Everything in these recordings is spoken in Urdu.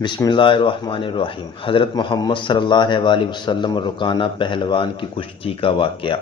بسم اللہ الرحمن الرحیم۔ حضرت محمد صلی اللہ علیہ وسلم اور رکانہ پہلوان کی کشتی کا واقعہ۔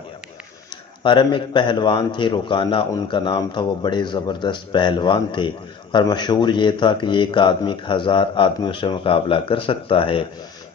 عرب میں ایک پہلوان تھے رکانہ ان کا نام تھا۔ وہ بڑے زبردست پہلوان تھے اور مشہور یہ تھا کہ ایک آدمی 1000 آدمیوں سے مقابلہ کر سکتا ہے۔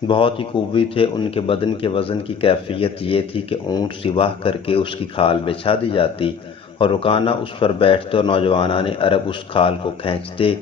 بہت ہی قوی تھے۔ ان کے بدن کے وزن کی کیفیت یہ تھی کہ اونٹ ذبح کر کے اس کی کھال بچھا دی جاتی اور رکانہ اس پر بیٹھتے اور نوجوانان عرب اس کھال کو کھینچتے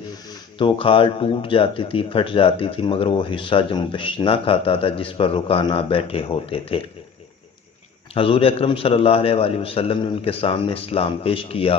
تو وہ کھال ٹوٹ جاتی تھی، پھٹ جاتی تھی، مگر وہ حصہ جنبش نہ کھاتا تھا جس پر رکانہ بیٹھے ہوتے تھے۔ حضور اکرم صلی اللہ علیہ وسلم نے ان کے سامنے اسلام پیش کیا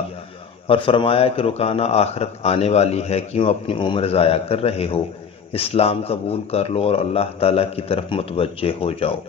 اور فرمایا کہ رکانہ آخرت آنے والی ہے، کیوں اپنی عمر ضائع کر رہے ہو؟ اسلام قبول کر لو اور اللہ تعالیٰ کی طرف متوجہ ہو جاؤ۔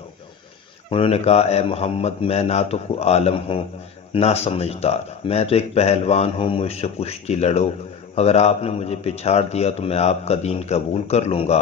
انہوں نے کہا، اے محمد، میں نہ تو کوئی عالم ہوں نہ سمجھدار، میں تو ایک پہلوان ہوں، مجھ سے کشتی لڑو۔ اگر آپ نے مجھے پچھاڑ دیا تو میں آپ کا دین قبول کر لوں گا۔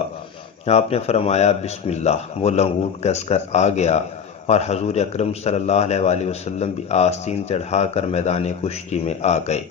آپ نے فرمایا بسم اللہ۔ وہ لنگوٹ کس کر آ گیا اور حضور اکرم صلی اللہ علیہ وسلم بھی آستین چڑھا کر میدان کشتی میں آ گئے۔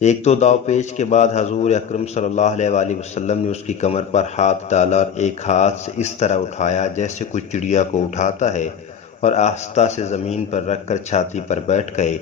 ایک تو داؤ پیچ کے بعد حضور اکرم صلی اللہ علیہ وسلم نے اس کی کمر پر ہاتھ ڈالا اور ایک ہاتھ سے اس طرح اٹھایا جیسے کوئی چڑیا کو اٹھاتا ہے اور آہستہ سے زمین پر رکھ کر چھاتی پر بیٹھ گئے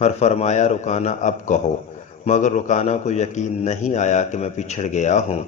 اور فرمایا، رکانہ اب کہو۔ مگر رکانہ کو یقین نہیں آیا کہ میں پچھڑ گیا ہوں،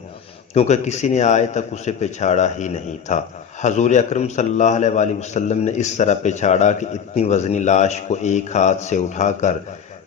کیونکہ کسی نے آج تک اسے پچھاڑا ہی نہیں تھا۔ حضور اکرم صلی اللہ علیہ وسلم نے اس طرح پچھاڑا کہ اتنی وزنی لاش کو ایک ہاتھ سے اٹھا کر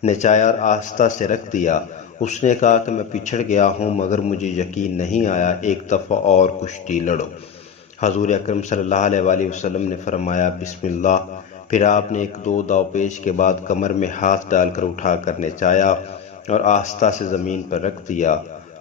نچایا اور آہستہ سے رکھ دیا۔ اس نے کہا کہ میں پچھڑ گیا ہوں مگر مجھے یقین نہیں آیا، ایک دفعہ اور کشتی لڑو۔ حضور اکرم صلی اللہ علیہ وسلم نے فرمایا بسم اللہ۔ پھر آپ نے ایک دو داؤ پیچ کے بعد کمر میں ہاتھ ڈال کر اٹھا کر نچایا اور آہستہ سے زمین پر رکھ دیا۔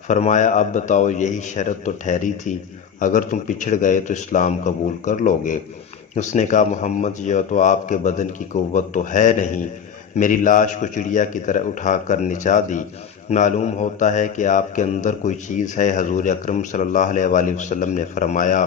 فرمایا، اب بتاؤ، یہی شرط تو ٹھہری تھی، اگر تم پچھڑ گئے تو اسلام قبول کر لو گے؟ اس نے کہا، محمد، یہ تو آپ کے بدن کی قوت تو ہے نہیں، میری لاش کو چڑیا کی طرح اٹھا کر نچا دی، معلوم ہوتا ہے کہ آپ کے اندر کوئی چیز ہے۔ حضور اکرم صلی اللہ علیہ وسلم نے فرمایا،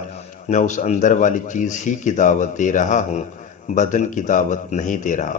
میں اس اندر والی چیز ہی کی دعوت دے رہا ہوں، بدن کی دعوت نہیں دے رہا۔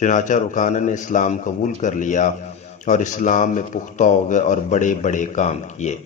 چنانچہ رکانہ نے اسلام قبول کر لیا اور اسلام میں پختہ ہو گئے اور بڑے بڑے کام کیے۔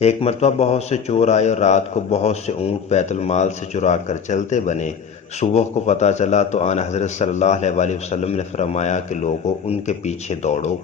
ایک مرتبہ بہت سے چور آئے اور رات کو بہت سے اونٹ بیت المال سے چرا کر چلتے بنے۔ صبح کو پتہ چلا تو آن حضرت صلی اللہ علیہ وسلم نے فرمایا کہ لوگوں، ان کے پیچھے دوڑو۔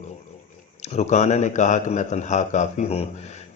رکانہ نے کہا کہ میں تنہا کافی ہوں۔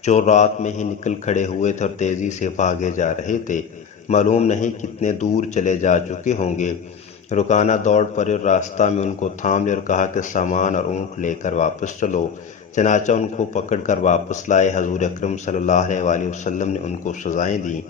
چور رات میں ہی نکل کھڑے ہوئے تھے اور تیزی سے بھاگے جا رہے تھے، معلوم نہیں کتنے دور چلے جا چکے ہوں گے۔ رکانہ دوڑ پڑے اور راستہ میں ان کو تھام لیا اور کہا کہ سامان اور اونٹ لے کر واپس چلو۔ چنانچہ ان کو پکڑ کر واپس لائے۔ حضور اکرم صلی اللہ علیہ وسلم نے ان کو سزائیں دیں۔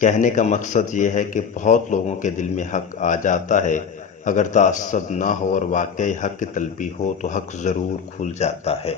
کہنے کا مقصد یہ ہے کہ بہت لوگوں کے دل میں حق آ جاتا ہے، اگر تعصب نہ ہو اور واقعی حق کی طلبی ہو تو حق ضرور کھل جاتا ہے۔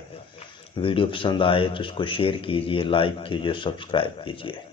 ویڈیو پسند آئے تو اس کو شیئر کیجیے، لائک کیجیے، سبسکرائب کیجیے۔